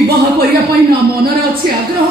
विवाह करने ना मनरे अच्छे आग्रह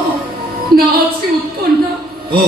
ना अच्छे उत्कंठा। ओ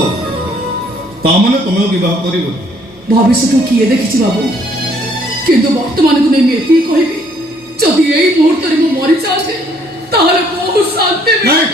तामने तुम विवाह कर भविष्य किए देखी बाबू किंतु वर्तमान को नहीं एति कहबी जदि एई मुहूर्त रे मु मरि जाते ताले बहुत शांति नहीं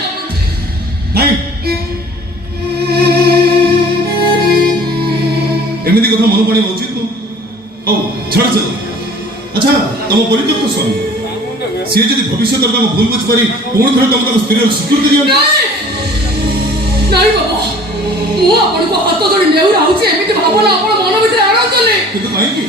नहीं एमिति कथा मन पड़े उचित तो ओ छड़ चलो। अच्छा तुम परित्यक्त स्वामी सी जदि भविष्य भूल बुझ पारी पुणी थोड़े तुम स्त्री स्वीकृति दियो नहीं बाबा मु आपन को हाथ धरि नेउरा होछि एमिति भावना आपन मन भीतर आनतले किंतु काहे की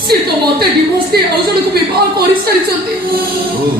से तो मते डिवोर्स दे औ जण को विवाह करि सारिचंती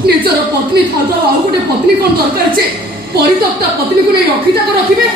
निजर पत्नी थादा आ गोटे पत्नी कोन दरकार छे परित्यक्त पत्नी को नै रखिता को रखिबे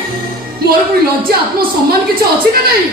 मोर पुरी लज्जा आत्मसम्मान किछ अछि ना नहीं।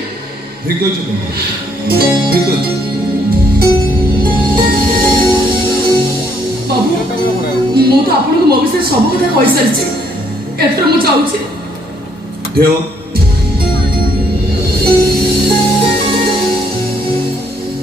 ठीक अछि तुम ठीक अछि बाबू मु तो आपन को मो विषय सब कथा कहि सारिछि एथर मु चाहूछि देव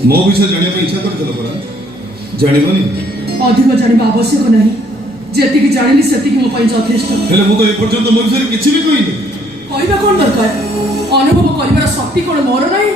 मो विषय जानिया पे इच्छा करथलो परा जानिबनी अधिक जानिबा आवश्यक नहीं जेति कि जानिनी सेति कि मो पई यथेष्ट हेले मु तो ए पर्यंत मो विषय किछि भी कहिनी कहबा कोन दरकार अनुभव करिवार शक्ति कोन मोर नहीं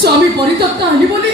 स्वामी परित्यक्त हनी बोली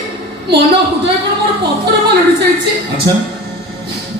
मन हृदय कोन मोर पत्थर मालडी जाईछि। अच्छा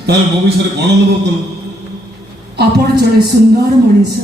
तार मो विषय कोन अनुभव करू आपण जणे सुंदर मनीष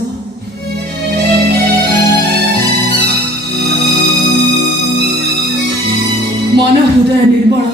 मन हृदय निर्मल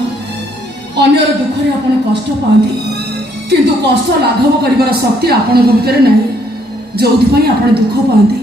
अन्यर दुख रे आपण कष्ट पाती किंतु कष्ट लाघव करिवार शक्ति आपण भीतर नहीं जो आपण दुख पाती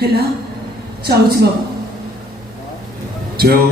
हैला चाहूछि बाबू जाओ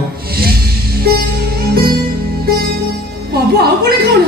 बाबू आओ पुणी कौन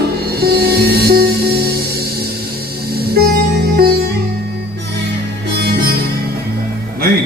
नहीं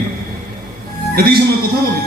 यदि समय कथा भाभी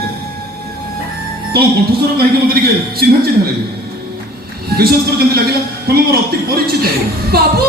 तुम कंठस्वर कहीं मत चिन्ह चिन्ह लगे विशेष कर जमी लगे तुम मोर अति परिचित बाबू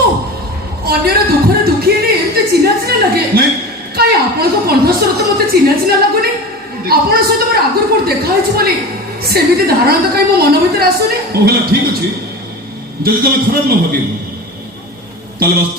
अन्यर दुख रे दुखी ने एते चिन्ह चिन्ह लगे नहीं काई आपण को कंठस्वर तो मते चिन्ह चिन्ह लागुनी आपण सहित मोर आगुर पर देखा होछि बोली सेमिति धारणा तो काई मो मन भीतर आसुनी ओ हला ठीक अछि जदि तुम खराब न भाबी ताले बस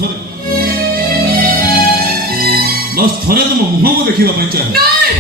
थरे तुम मुह को देखिबा पई चाहे नहीं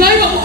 नहीं बाबू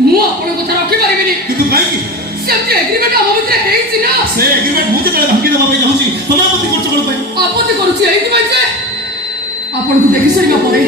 मु आपण कथा रखि परिबिनी किंतु काई की सेमति एग्रीमेंट हम भीतर हेछि ना से एग्रीमेंट मुझे तले भांगी देबा पई चाहूची तुम आपत्ति करछ कोन पई आपत्ति करूची एइति पई जे आपण को देखि सरिबा परे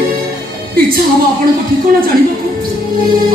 इच्छा हम आपण को ठिकाना जानिबा को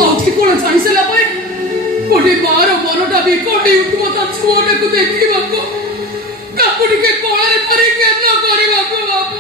आ ठिकाना जानि सला परे कोडी मार मनटा भी कोडी उठबो त छुओटे को देखिबा को काकुडी के कोळे रे धरि के न करिबा को बाबू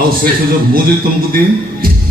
आओ से जब मुझे तुमको दे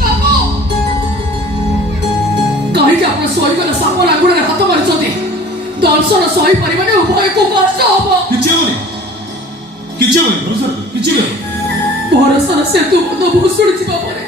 बाबू काहे के आपण सोई गला साप लागुडे रे हाथ मारछोती दर्शन सही परिमाने उभय को कष्ट हबो किछे भरोसा किछे भरोसा से तू तो बहुत सुनछि बाबा रे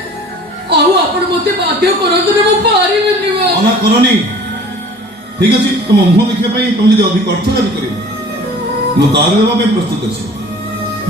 आउ आपण मते बाध्य करत रे मो पारिबेनी बा अना करनी ठीक अछि तुम मुह देखिया पई तुम जदी अधिक अर्थ दाबी करियो मो तार देबा पे प्रस्तुत अछि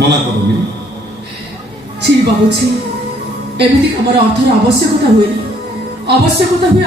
मना करनी छी बाबू छी एमिति हमर अर्थर आवश्यकता हुए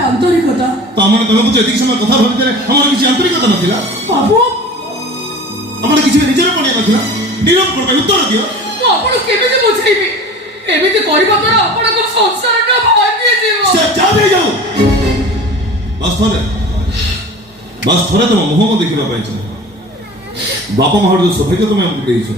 आंतरिकता तामने तमे बुझे एदिक समय कथा भाबितरे हमर किछि आंतरिकता नथिला बाबू हमर किछि निजर पडिया नथिला निरम करबे उत्तर दियो आपण केमिति बुझाइबे एमिति करबा द्वारा आपण को संसार ना भांगी जीव से जा दे जाओ बस थोड़े तुम मुह को देखिबा पई छ बापा महर जो सौभाग्य तुम हमको देइछ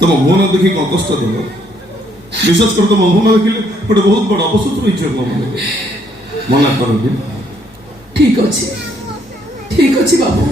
तुम मुह न देखि कोन कष्ट देलो विश्वास कर तुम मुह न देखिले गोटे बहुत बड़ अवसर रही छ मना कर ठीक अछि बाबू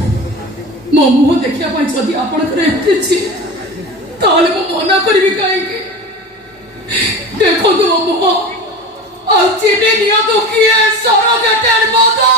मो मुह देखिया पई जदी आपण करे एते छी ताले मो मना करबी काहे के देखो तो मुह आ चिने नियो तो किए सारा गटर माता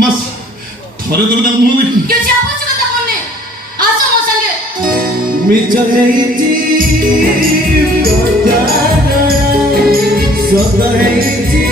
মাস ধরে ধরে তার মুখ দেখি মিছ ହେଇଛି ସତ ହେଇଛି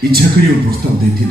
इच्छा करी प्रस्ताव देते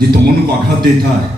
जे तुमको आघात देता है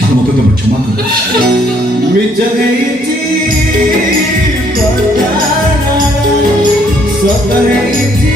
तार मत तुम क्षमा करो मिछ ହେଇଛି ସତ ହେଇଛି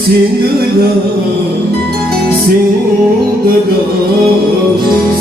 सिंदूर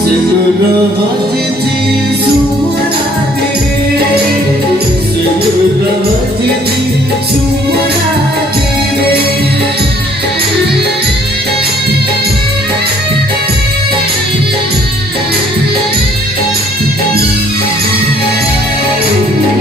सिंदूर हाथ